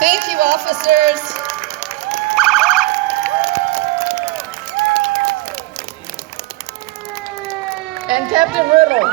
Thank you, officers. And Captain Riddle.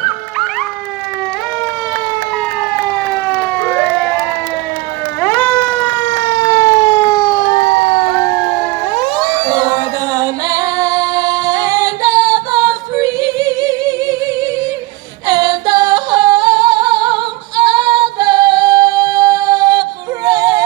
For the land of the free and the home of the brave.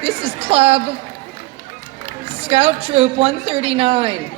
This is Club Scout Troop 139.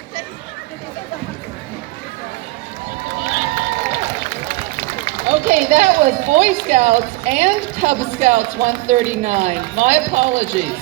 Okay, that was Boy Scouts and Cub Scouts 139. My apologies.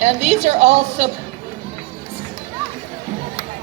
And these are all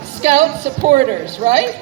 Scout supporters, right?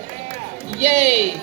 Yay.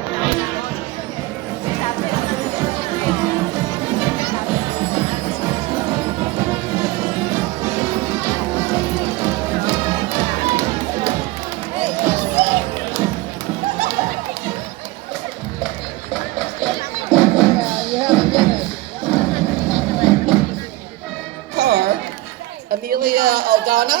Amelia Aldana,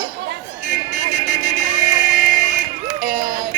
and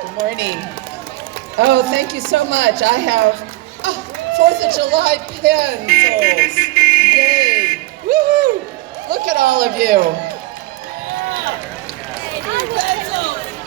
good morning. Oh, thank you so much. I have 4th of July pencils. Yay. Woohoo! Look at all of you.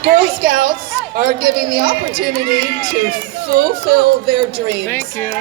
Girl Scouts are giving the opportunity to fulfill their dreams. Thank you.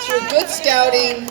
Through good scouting,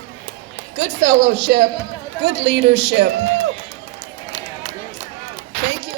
good fellowship, good leadership. Thank you.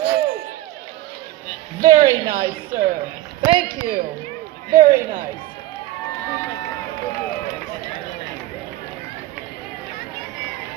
Very nice, sir. Thank you. Very nice.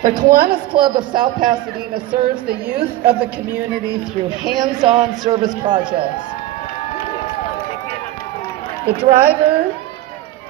The Kiwanis Club of South Pasadena serves the youth of the community through hands-on service projects. The driver,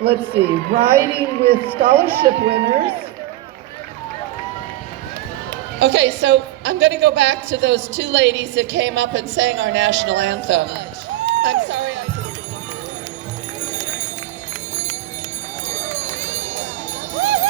let's see, riding with scholarship winners. Okay, so I'm going to go back to those two ladies that came up and sang our national anthem. I'm sorry I couldn't.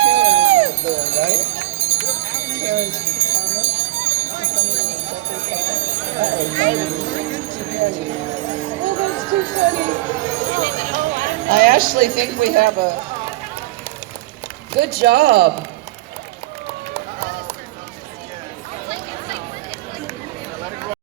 Karen's there, right? Karen's Thomas. Oh, that's too funny. I actually think we have a good job.